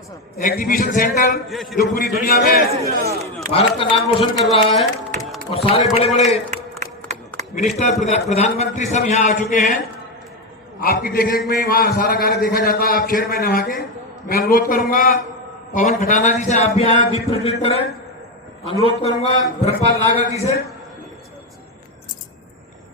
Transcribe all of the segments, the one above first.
Exhibition centre जो पूरी दुनिया में भारत का नाम रोशन कर रहा है और सारे बड़े बड़े मिनिस्टर प्रधानमंत्री सब यहाँ आ चुके हैं। आपकी देखरेख में वहाँ सारा कार्य देखा जाता है। आप चेयरमैन है वहाँ के। मैं अनुरोध करूंगा पवन खटाना जी से आप भी यहाँ दीप प्रज्वलित करें। अनुरोध करूंगा ब्रह्मपाल नागर जी से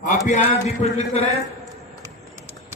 आप भी यहाँ दीप प्रज्वलित करें।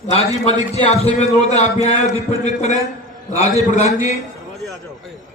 राजीव मलिक जी आपसे भी अनुरोध है आप भी यहाँ दीप प्रज्वलित करें। राजीव प्रधान जी,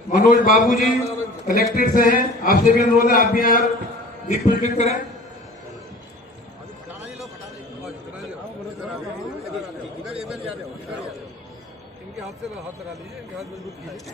मनोज बाबू जी कलेक्ट्रेट से हैं, आपसे भी अनुरोध है आप भी यहाँ दीप प्रज्वलित करें। इनके हाथ से हाथ लगा लीजिए, इनके हाथ मजबूत कीजिए।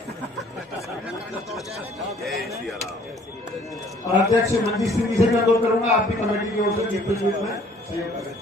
और अध्यक्ष मंजीत सिंह जी से भी अनुरोध करूंगा आप भी कमेटी की ओर से दीप प्रज्वलित में सहयोग करें।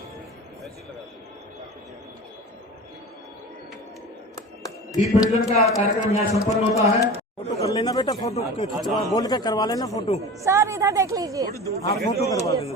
दीप प्रज्वलन का कार्यक्रम यहाँ संपन्न होता है। फोटो कर लेना बेटा, फोटो खिंचवा बोल के करवा लेना फोटो। सर इधर देख लीजिए। हाँ फोटो करवा देना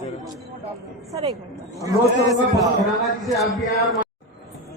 सर एक मिनट। अनुरोध करूंगा पवन खटाना जी से आप भी आए और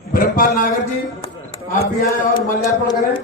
ब्रह्मपाल नागर जी आप भी आए और माल्यार्पण करें।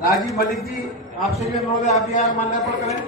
राजीव मलिक जी आपसे भी अनुरोध है आप भी आए माल्यार्पण करें।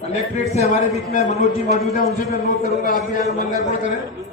कलेक्ट्रेट से हमारे बीच में मनोज जी मौजूद है, उनसे भी अनुरोध करूंगा आप भी आए माल्यार्पण करें।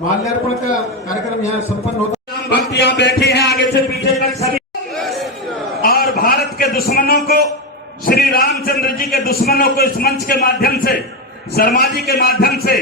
माल्यार्पण का कार्यक्रम यहाँ संपन्न होता है। भक्त यहाँ बैठे हैं आगे से पीछे तक सभी, और भारत के दुश्मनों को, श्री रामचंद्र जी के दुश्मनों को इस मंच के माध्यम से, शर्मा जी के माध्यम से,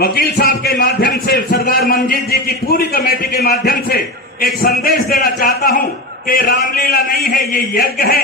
वकील साहब के माध्यम से, सरदार मंजीत जी की पूरी कमेटी के माध्यम से एक संदेश देना चाहता हूँ कि रामलीला नहीं है, ये यज्ञ है।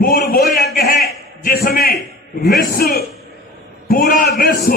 पूर्व वो यज्ञ है जिसमें पूरा विश्व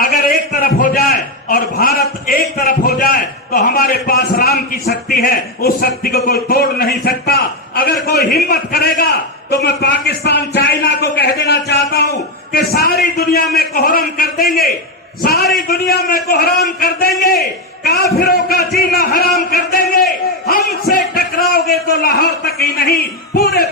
अगर एक तरफ हो जाए और भारत एक तरफ हो जाए तो हमारे पास राम की शक्ति है, उस शक्ति को कोई तोड़ नहीं सकता। अगर कोई हिम्मत करेगा तो मैं पाकिस्तान, चाइना को कह देना चाहता हूं कि सारी दुनिया में कोहराम कर देंगे, सारी दुनिया में कोहराम कर देंगे, काफिरों का जीना हराम कर देंगे। हमसे टकराओगे तो लाहौर तक ही नहीं, पूरे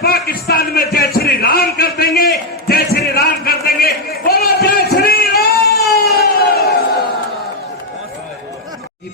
पाकिस्तान में जय श्री राम कर देंगे, जय श्री राम कर देंगे। बोलो जय श्री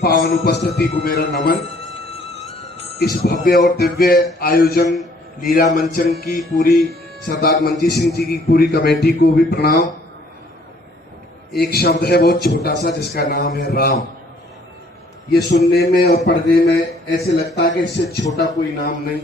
पावन उपस्थिति को मेरा नमन। इस भव्य और दिव्य आयोजन लीला मंचन की पूरी सरदार मंजीत सिंह जी की पूरी कमेटी को भी प्रणाम। एक शब्द है बहुत छोटा सा जिसका नाम है राम। ये सुनने में और पढ़ने में ऐसे लगता है कि इससे छोटा कोई नाम नहीं,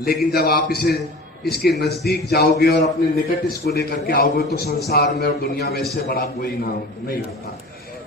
लेकिन जब आप इसके नजदीक जाओगे और अपने निकट इसको लेकर के आओगे तो संसार में और दुनिया में इससे बड़ा कोई नाम नहीं होता।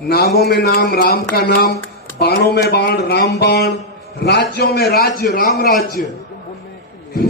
नामों में नाम, राम का नाम, बाणों में बाण, राम बाण, राज्यों में राज्य, राम राज्य।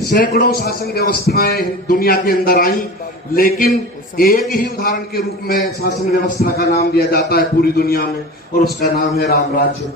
सैकड़ों शासन व्यवस्थाएं दुनिया के अंदर आई, लेकिन एक ही उदाहरण के रूप में शासन व्यवस्था का नाम दिया जाता है पूरी दुनिया में, और उसका नाम है राम राज्य।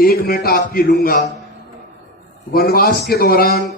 1 मिनट आपकी लूंगा। वनवास के दौरान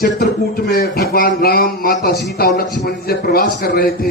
चित्रकूट में भगवान राम, माता सीता और लक्ष्मण जी जब प्रवास कर रहे थे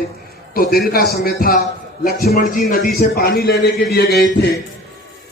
तो दिन का समय था। लक्ष्मण जी नदी से पानी लेने के लिए गए थे।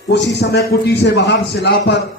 उसी समय कुटी से बाहर शिला पर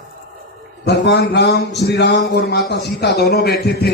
भगवान राम, श्री राम और माता सीता दोनों बैठे थे।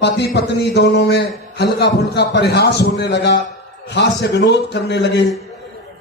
पति पत्नी दोनों में हल्का फुल्का परिहास होने लगा, हास्य विनोद करने लगे।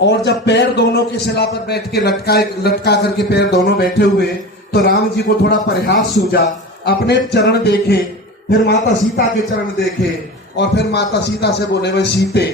और जब पैर दोनों के शिला पर बैठ के लटका करके पैर दोनों बैठे हुए तो राम जी को थोड़ा परिहास सूझा। अपने चरण देखे, फिर माता सीता के चरण देखे और फिर माता सीता से बोले, वह सीते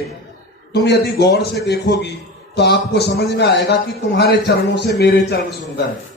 तुम यदि गौर से देखोगी तो आपको समझ में आएगा कि तुम्हारे चरणों से मेरे चरण सुंदर है।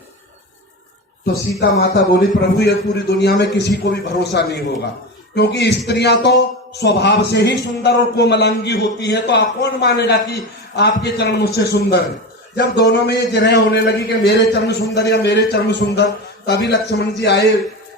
तो सीता माता बोली, प्रभु ये पूरी दुनिया में किसी को भी भरोसा नहीं होगा, क्योंकि स्त्रियां तो स्वभाव से ही सुंदर और कोमलांगी होती है, तो आप कौन मानेगा कि आपके चरण मुझसे सुंदर है। जब दोनों में ये जिरह होने लगी कि मेरे चरण सुंदर या मेरे चरण सुंदर, तभी लक्ष्मण जी आए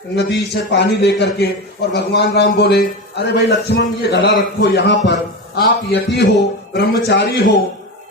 नदी से पानी लेकर के और भगवान राम बोले, अरे भाई लक्ष्मण ये घड़ा रखो यहाँ पर, आप यति हो, ब्रह्मचारी हो,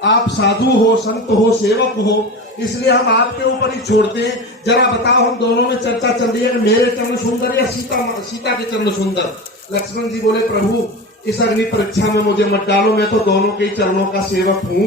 आप साधु हो, संत हो, सेवक हो, इसलिए हम आपके ऊपर ही छोड़ते हैं। जरा बताओ, हम दोनों में चर्चा चल रही है कि मेरे चरण सुंदर या सीता के चरण सुंदर। लक्ष्मण जी बोले, प्रभु इस अग्नि परीक्षा में मुझे मत डालो, मैं तो दोनों के चरणों का सेवक हूं।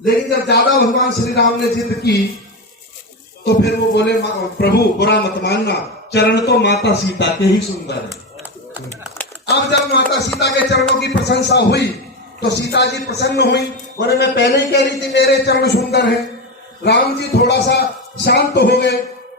लेकिन जब ज्यादा भगवान श्री राम ने जिद की तो फिर वो बोले, प्रभु बुरा मत मानना, चरण तो माता सीता के ही सुंदर है। अब जब माता सीता के चरणों की प्रशंसा हुई तो सीता जी प्रसन्न हुई, बोले मैं पहले ही कह रही थी मेरे चरण सुंदर हैं। राम जी थोड़ा सा शांत हो गए।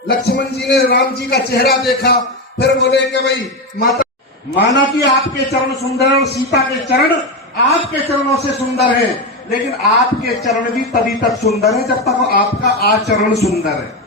लक्ष्मण जी ने राम जी का चेहरा देखा, फिर बोले कि भाई माता, माना कि आपके चरण सुंदर है और सीता के चरण आपके चरणों से सुंदर है, लेकिन आपके चरण भी तभी तक सुंदर है जब तक आपका आचरण सुंदर है।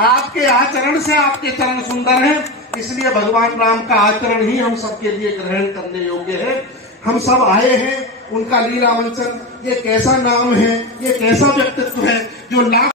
आपके आचरण से आपके चरण सुंदर है, इसलिए भगवान राम का आचरण ही हम सबके लिए ग्रहण करने योग्य है। हम सब आए हैं, उनका लीला मंचन, ये कैसा नाम है, ये कैसा व्यक्तित्व है जो लाख।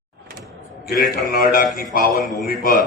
ग्रेटर नोएडा की पावन भूमि पर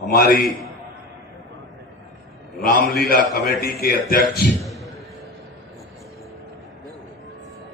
हमारी रामलीला कमेटी के अध्यक्ष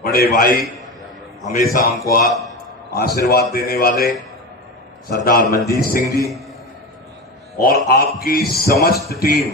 बड़े भाई, हमेशा हमको आशीर्वाद देने वाले सरदार मंजीत सिंह जी और आपकी समस्त टीम,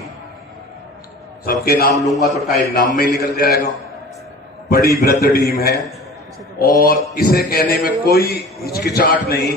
सबके नाम लूंगा तो टाइम नाम में ही निकल जाएगा। बड़ी वृद्ध टीम है और इसे कहने में कोई हिचकिचाहट नहीं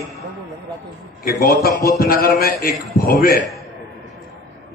कि गौतम बुद्ध नगर में एक भव्य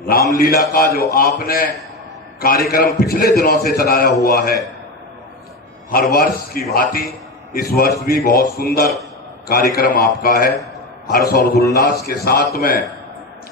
रामलीला का जो आपने कार्यक्रम पिछले दिनों से चलाया हुआ है, हर वर्ष की भांति इस वर्ष भी बहुत सुंदर कार्यक्रम आपका है। हर्ष और उल्लास के साथ में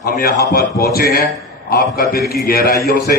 हम यहाँ पर पहुंचे हैं। आपका दिल की गहराइयों से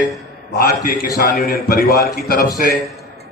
भारतीय किसान यूनियन परिवार की तरफ से,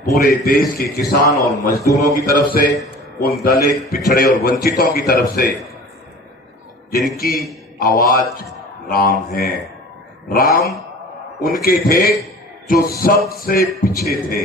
पूरे देश के किसान और मजदूरों की तरफ से, उन दलित, पिछड़े और वंचितों की तरफ से जिनकी आवाज राम है। राम उनके थे जो सबसे पीछे थे।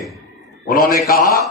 उन्होंने कहा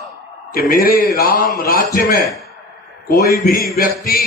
कि मेरे राम राज्य में कोई भी व्यक्ति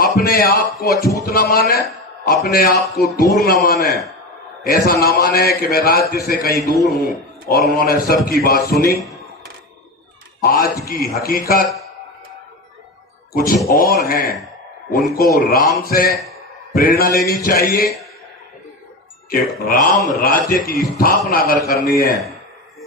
अपने आप को अछूत न माने, अपने आप को दूर न माने, ऐसा न माने कि मैं राज्य से कहीं दूर हूं। और उन्होंने सबकी बात सुनी। आज की हकीकत कुछ और है। उनको राम से प्रेरणा लेनी चाहिए कि राम राज्य की स्थापना अगर करनी है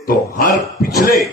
तो हर पिछले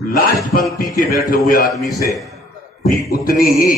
लास्ट पंक्ति के बैठे हुए आदमी से भी उतनी ही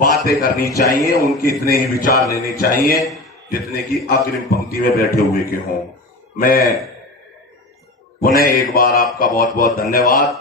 बातें करनी चाहिए, उनके इतने ही विचार लेने चाहिए जितने की अग्रिम पंक्ति में बैठे हुए के हों। मैं पुनः एक बार आपका बहुत बहुत धन्यवाद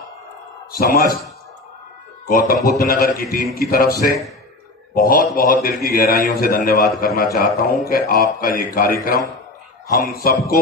समस्त गौतम बुद्ध नगर की टीम की तरफ से बहुत बहुत दिल की गहराइयों से धन्यवाद करना चाहता हूं कि आपका ये कार्यक्रम हम सबको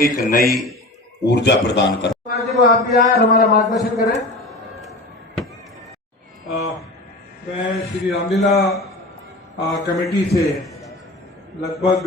एक नई ऊर्जा प्रदान कर। आप भी आए, हमारा मार्गदर्शन करें। मैं श्री रामलीला कमेटी से लगभग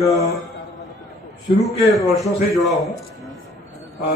शुरू के वर्षों से जुड़ा हूँ।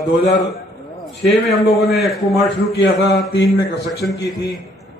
2006 में हम लोगों ने एक्सपो मार्ट शुरू किया था, 3 में कंस्ट्रक्शन की थी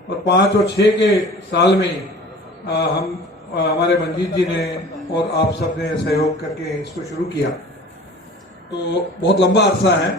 और 5 और 6 के साल में हमारे मंजीत जी ने और आप सब ने सहयोग करके इसको शुरू किया। तो बहुत लंबा अरसा है।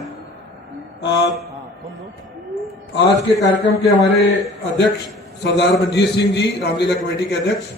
आज के कार्यक्रम के हमारे अध्यक्ष सरदार मंजीत सिंह जी, रामलीला कमेटी के अध्यक्ष,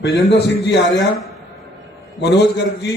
विजेंद्र सिंह जी आर्या, मनोज गर्ग जी,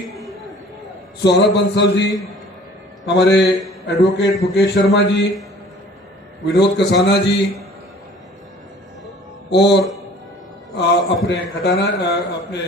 सौरभ बंसल जी, हमारे एडवोकेट मुकेश शर्मा जी, विनोद कसाना जी और अपने खटाना अपने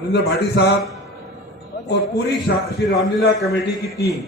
रिंदर भाटी साहब और पूरी श्री रामलीला कमेटी की टीम,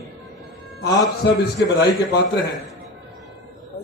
आप सब इसके बधाई के पात्र हैं।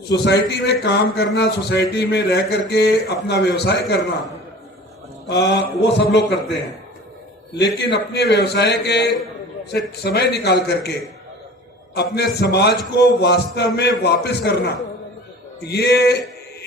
सोसाइटी में काम करना, सोसाइटी में रह करके अपना व्यवसाय करना, वो सब लोग करते हैं, लेकिन अपने व्यवसाय के से समय निकाल करके अपने समाज को वास्तव में वापस करना, ये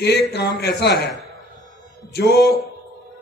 एक काम ऐसा है जो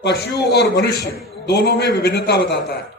पशु और मनुष्य दोनों में विभिन्नता बताता है।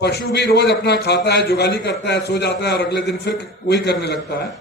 पशु भी रोज अपना खाता है, जुगाली करता है, सो जाता है और अगले दिन फिर वही करने लगता है।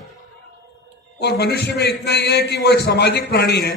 और मनुष्य में इतना ही है कि वो एक सामाजिक प्राणी है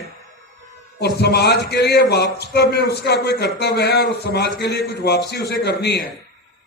और समाज के लिए वास्तव में उसका कोई कर्तव्य है और समाज के लिए कुछ वापसी उसे करनी है,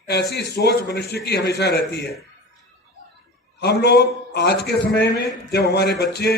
ऐसी सोच मनुष्य की हमेशा रहती है। हम लोग आज के समय में जब हमारे बच्चे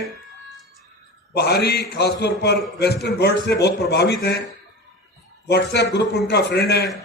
बाहरी खासतौर पर वेस्टर्न वर्ल्ड से बहुत प्रभावित हैं, व्हाट्सएप ग्रुप उनका फ्रेंड है,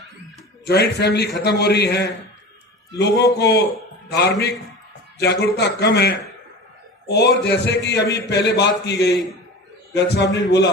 जॉइंट फैमिली खत्म हो रही है, लोगों को धार्मिक जागरूकता कम है, और जैसे कि अभी पहले बात की गई, गर्ग साहब ने भी बोला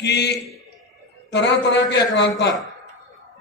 कि तरह तरह के आक्रांता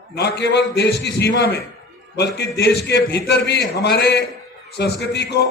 न केवल देश की सीमा में बल्कि देश के भीतर भी हमारे संस्कृति को,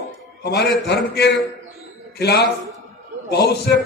हमारे धर्म के खिलाफ बहुत से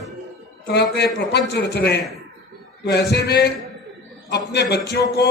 तरह के प्रपंच रच रहे हैं। तो ऐसे में अपने बच्चों को,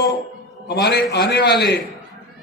हमारे आने वाले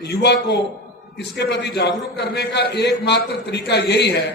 युवा को इसके प्रति जागरूक करने का एकमात्र तरीका यही है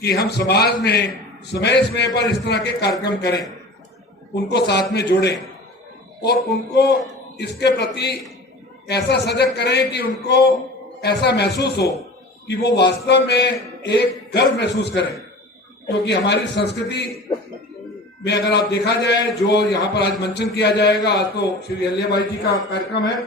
कि हम समाज में समय समय पर इस तरह के कार्यक्रम करें, उनको साथ में जोड़ें और उनको इसके प्रति ऐसा सजग करें कि उनको ऐसा महसूस हो कि वो वास्तव में एक गर्व महसूस करें। क्योंकि हमारी संस्कृति में अगर आप देखा जाए, जो यहाँ पर आज मंचन किया जाएगा, आज तो श्री अल्लाह भाई जी का कार्यक्रम है,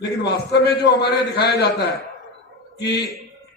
लेकिन वास्तव में जो हमारे दिखाया जाता है कि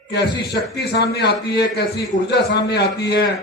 कैसी शक्ति सामने आती है, कैसी ऊर्जा सामने आती है,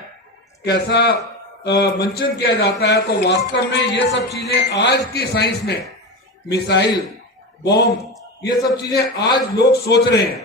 कैसा मंचन किया जाता है, तो वास्तव में ये सब चीजें आज की साइंस में, मिसाइल, बॉम्ब, ये सब चीजें आज लोग सोच रहे हैं।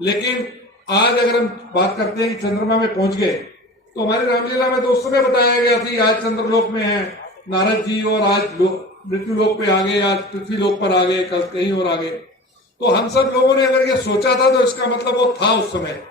लेकिन आज अगर हम बात करते हैं कि चंद्रमा में पहुंच गए, तो हमारी रामलीला में तो उस समय बताया गया था आज चंद्रलोक में है नारद जी, और आज मृत्यु लोक पे आ गए, आज पृथ्वी लोक पर आ गए, कल कहीं और आ गए। तो हम सब लोगों ने अगर ये सोचा था तो इसका मतलब वो था उस समय।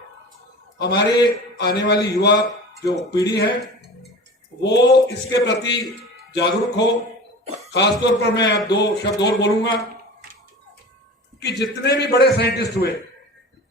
हमारे आने वाली युवा जो पीढ़ी है वो इसके प्रति जागरूक हो। खासतौर पर मैं अब 2 शब्द और बोलूंगा कि जितने भी बड़े साइंटिस्ट हुए,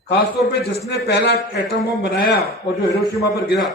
खासतौर पे जिसने पहला एटम बम बनाया और जो हिरोशिमा पर गिरा,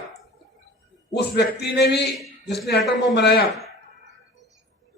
उस व्यक्ति ने भी, जिसने एटम बम बनाया,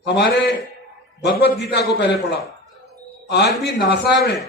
हमारे भगवत गीता को पहले पढ़ा। आज भी नासा में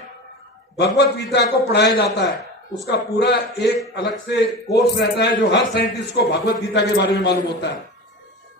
भगवत गीता को पढ़ाया जाता है, उसका पूरा एक अलग से कोर्स रहता है जो हर साइंटिस्ट को भगवत गीता के बारे में मालूम होता है।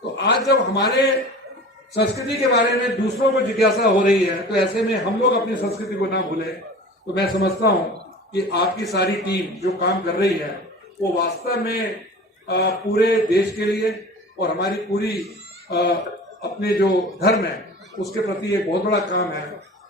तो आज जब हमारे संस्कृति के बारे में दूसरों को जिज्ञासा हो रही है, तो ऐसे में हम लोग अपनी संस्कृति को ना भूलें। तो मैं समझता हूं कि आपकी सारी टीम जो काम कर रही है वो वास्तव में पूरे देश के लिए और हमारी पूरी अपने जो धर्म है उसके प्रति एक बहुत बड़ा काम है।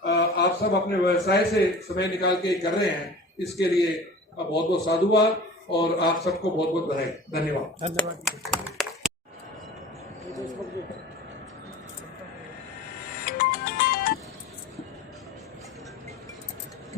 आप सब अपने व्यवसाय से समय निकाल के कर रहे हैं, इसके लिए बहुत बहुत साधुवाद और आप सबको बहुत बहुत बधाई। धन्यवाद। धन्यवाद।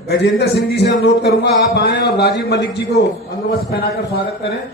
गजेंद्र सिंह जी से अनुरोध करूंगा आप आए और राजीव मलिक जी को अंगवस्त्र पहनाकर स्वागत करें।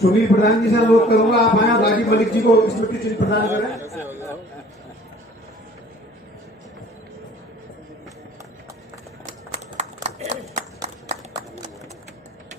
सुनील प्रधान जी से अनुरोध करूंगा आप आए और राजीव मलिक जी को स्मृति चिन्ह प्रदान करें।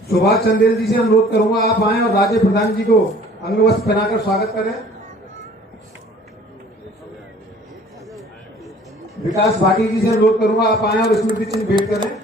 सुभाष चंदेल जी से अनुरोध करूंगा आप आए और राजीव प्रधान जी को अंगवस्त्र पहनाकर स्वागत करें। विकास भाटी जी से अनुरोध करूंगा आप आए और स्मृति चिन्ह भेंट करें।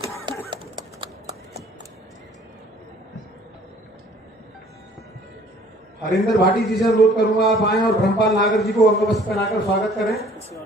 हरिंदर भाटी जी से अनुरोध करूंगा आप आए और ब्रह्मपाल नागर जी को अंगवस्त्र पहनाकर स्वागत करें। किसी और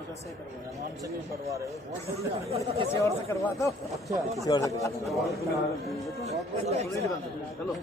से करवा दो। अच्छा, किसी और से आप करो।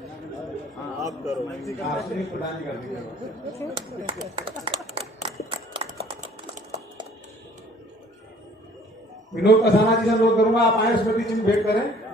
विनोद कसाना जी से अनुरोध करूंगा आप आए स्मृति चिन्ह भेंट करें।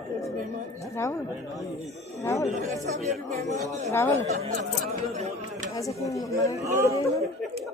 राहुल राहुल राहुल ऐसे क्यों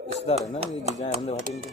रिश्तेदार है ना, ये जीजा है भाटी के।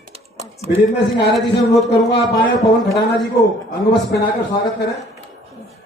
विजेंद्र सिंह आर्य जी से अनुरोध करूंगा आप आए और पवन खटाना जी को अंगवस्त्र पहनाकर स्वागत करें।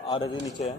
आर्य जी नीचे है।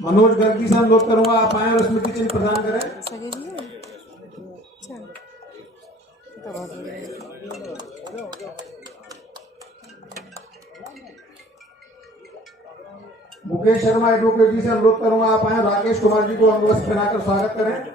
मनोज गर्ग जी से अनुरोध करूंगा आप आए और स्मृति चिन्ह प्रदान करें। सगे जी है? अच्छा, तो बहुत बढ़िया। मुकेश शर्मा एडवोकेट जी से अनुरोध करूंगा आप आए और राकेश कुमार जी को अंगवस्त्र पहनाकर स्वागत करें।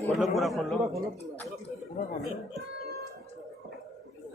खोलो पूरा खोलो।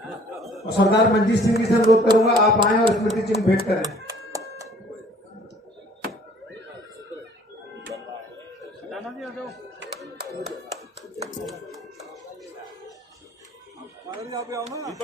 और सरदार मंजीत सिंह जी से अनुरोध करूंगा आप आए और स्मृति चिन्ह भेंट करें।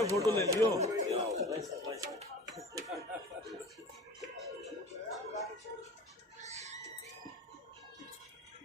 फोटो ले लियो।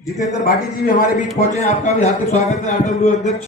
जितेंद्र भाटी जी भी हमारे बीच पहुंचे हैं, आपका भी हार्दिक स्वागत है आरडब्ल्यू अध्यक्ष।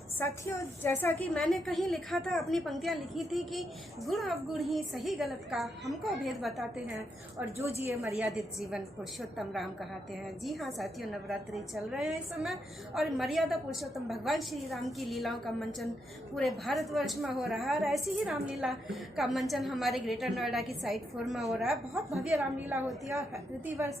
साथियों, जैसा कि मैंने कहीं लिखा था, अपनी पंक्तियाँ लिखी थी कि गुण अवगुण ही सही गलत का हमको भेद बताते हैं और जो जिए मर्यादित जीवन पुरुषोत्तम राम कहते हैं। जी हाँ साथियों, नवरात्रि चल रहे हैं इस समय और मर्यादा पुरुषोत्तम भगवान श्री राम की लीलाओं का मंचन पूरे भारतवर्ष में हो रहा है। और ऐसी ही रामलीला का मंचन हमारे ग्रेटर नोएडा की साइट 4 में हो रहा है। बहुत भव्य रामलीला होती है और प्रतिवर्ष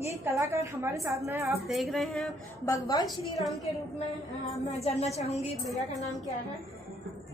ये कलाकार हमारे साथ में आप देख रहे हैं भगवान श्री राम के रूप में। मैं जानना चाहूँगी भैया का नाम क्या है?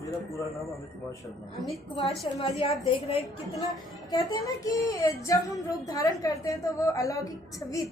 मेरा पूरा नाम अमित कुमार शर्मा। अमित कुमार शर्मा जी, आप देख रहे हैं कितना कहते हैं ना कि जब हम रूप धारण करते हैं तो वो अलौकिक छवि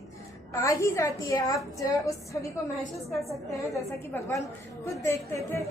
आ ही जाती है। आप उस छवि को महसूस कर सकते हैं जैसा कि भगवान खुद देखते थे।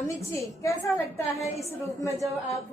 अमित जी, कैसा लगता है इस रूप में जब आप